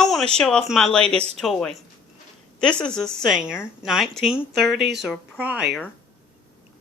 I want to show off my latest toy. This is a Singer, 1930s or prior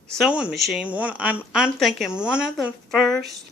sewing machine. I'm thinking one of the first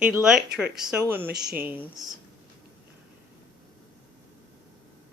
electric sewing machines.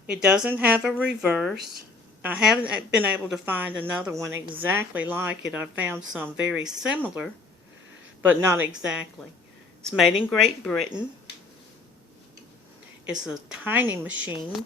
It doesn't have a reverse. I haven't been able to find another one exactly like it. I found some very similar, but not exactly. It's made in Great Britain. It's a tiny machine,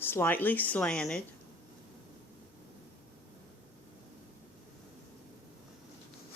slightly slanted.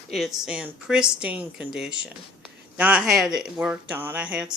It's in pristine condition. Now I had it worked on. I had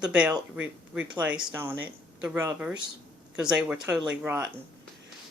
the belt replaced on it, the rubbers, because they were totally rotten.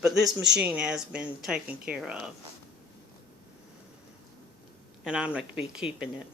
But this machine has been taken care of. And I'm going to be keeping it.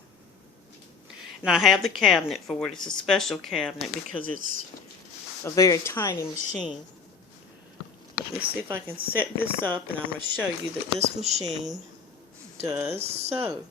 And I have the cabinet for it. It's a special cabinet because it's a very tiny machine. Let me see if I can set this up, and I'm going to show you that this machine does sew.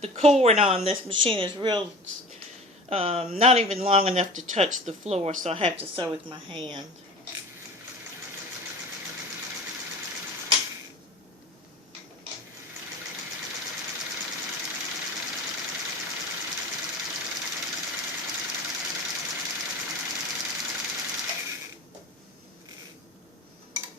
The cord on this machine is real, not even long enough to touch the floor, so I have to sew with my hand.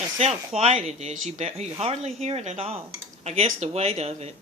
And see how quiet it is. You hardly hear it at all. I guess the weight of it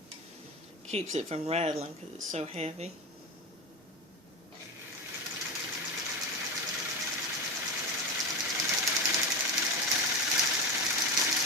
keeps it from rattling because it's so heavy.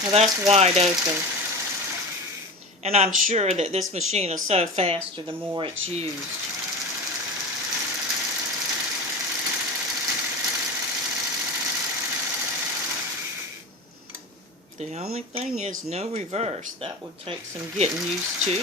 Now that's wide open. And I'm sure that this machine will sew faster the more it's used. The only thing is no reverse. That would take some getting used to.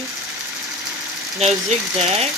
No zigzag.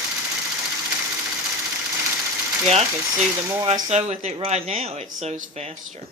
Yeah, I can see the more I sew with it right now, it sews faster.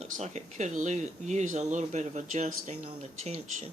Looks like it could use a little bit of adjusting on the tension.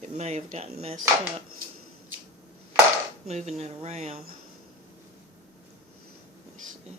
It may have gotten messed up moving it around. Let's see.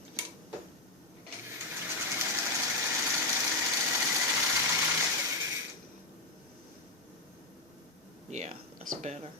Yeah, that's better.